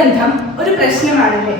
ദുർഗന്ധം ഒരു പ്രശ്നമാണല്ലേ?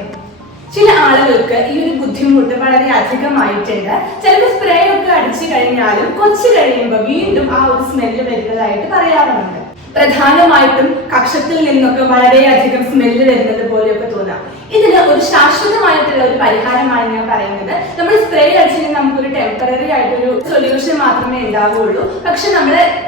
ചില ആളുകൾക്ക് ഈ ഒരു ബുദ്ധിമുട്ട് വളരെ അധികമായിട്ടുണ്ട്. ചിലപ്പോൾ സ്പ്രേ ഒക്കെ അടിച്ചു കഴിഞ്ഞാലും കുറച്ച് കഴിയുമ്പോൾ വീണ്ടും ആ ഒരു സ്മെല്ല് വരുന്നതായിട്ട് പറയാറുണ്ട്. പ്രധാനമായിട്ടും കക്ഷത്തിൽ നിന്നൊക്കെ വളരെയധികം സ്മെല്ല് വരുന്നത് പോലെയൊക്കെ തോന്നാം. ഇതിന് ഒരു ശാശ്വതമായിട്ടുള്ള ഒരു പരിഹാരമായി ഞാൻ പറയുന്നത്, നമ്മൾ സ്പ്രേ അടിച്ചിട്ട് നമുക്കൊരു ടെമ്പററി ആയിട്ടൊരു സൊല്യൂഷൻ മാത്രമേ ഉണ്ടാവുകയുള്ളൂ. പക്ഷെ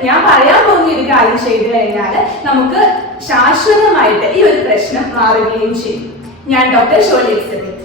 ഞാൻ പറയാൻ പോകുന്ന ഒരു കാര്യം ചെയ്തു കഴിഞ്ഞാൽ നമുക്ക് ശാശ്വതമായിട്ട് ഈ ഒരു പ്രശ്നം മാറുകയും ചെയ്യും. ഞാൻ ഡോക്ടർ ഷോളി എലിസബത്ത്.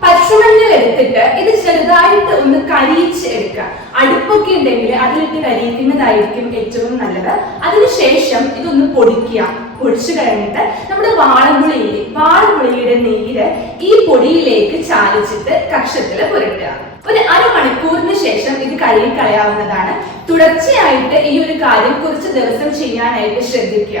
പച്ചമഞ്ഞൾ എടുത്തിട്ട് ഇത് ചെറുതായിട്ട് ഒന്ന് കരിയിച്ച് എടുക്കുക. അടുപ്പൊക്കെ ഉണ്ടെങ്കിൽ അതിലിട്ട് കരിയിക്കുന്നതായിരിക്കും ഏറ്റവും നല്ലത്. അതിനുശേഷം ഇതൊന്ന് പൊടിക്കുക. പൊടിച്ചു കഴിഞ്ഞിട്ട് നമ്മുടെ വാളംപുളിയുടെ നീര് ഈ പൊടിയിലേക്ക് ചാലിച്ചിട്ട് കക്ഷത്തിൽ പുരട്ടുക. ഒരു അരമണിക്കൂറിന് ശേഷം ഇത് കഴുകി കളയാവുന്നതാണ്. തുടർച്ചയായിട്ട് ഈ ഒരു കാര്യം കുറച്ച് ദിവസം ചെയ്യാനായിട്ട് ശ്രദ്ധിക്കുക.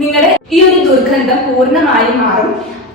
നിങ്ങളുടെ ഈ ഒരു ദുർഗന്ധം പൂർണ്ണമായി മാറും.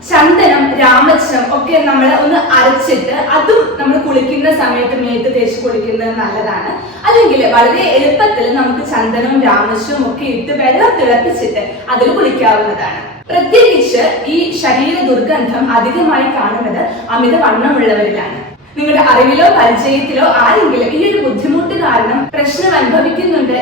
ചന്ദനം, രാമച്ചം ഒക്കെ നമ്മൾ ഒന്ന് അരച്ചിട്ട് അതും നമ്മൾ കുളിക്കുന്ന സമയത്ത് മേത്ത് തേച്ച് കുളിക്കുന്നത് നല്ലതാണ്. അല്ലെങ്കിൽ വളരെ എളുപ്പത്തിൽ നമുക്ക് ചന്ദനവും രാമച്ചവും ഒക്കെ ഇട്ട് വെള്ളം തിളപ്പിച്ചിട്ട് അതിൽ കുളിക്കാവുന്നതാണ്. പ്രത്യേകിച്ച് ഈ ശരീര ദുർഗന്ധം അധികമായി കാണുന്നത് അമിതവണ്ണമുള്ളവരിലാണ്. നിങ്ങളുടെ അറിവിലോ പരിചയത്തിലോ ആരെങ്കിലും ഈ ഒരു ബുദ്ധിമുട്ട് കാരണം പ്രശ്നം അനുഭവിക്കുന്നുണ്ട്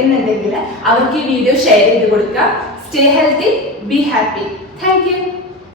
എന്നുണ്ടെങ്കിൽ അവർക്ക് ഈ വീഡിയോ ഷെയർ ചെയ്ത് കൊടുക്കുക. Stay healthy, be happy. Thank you.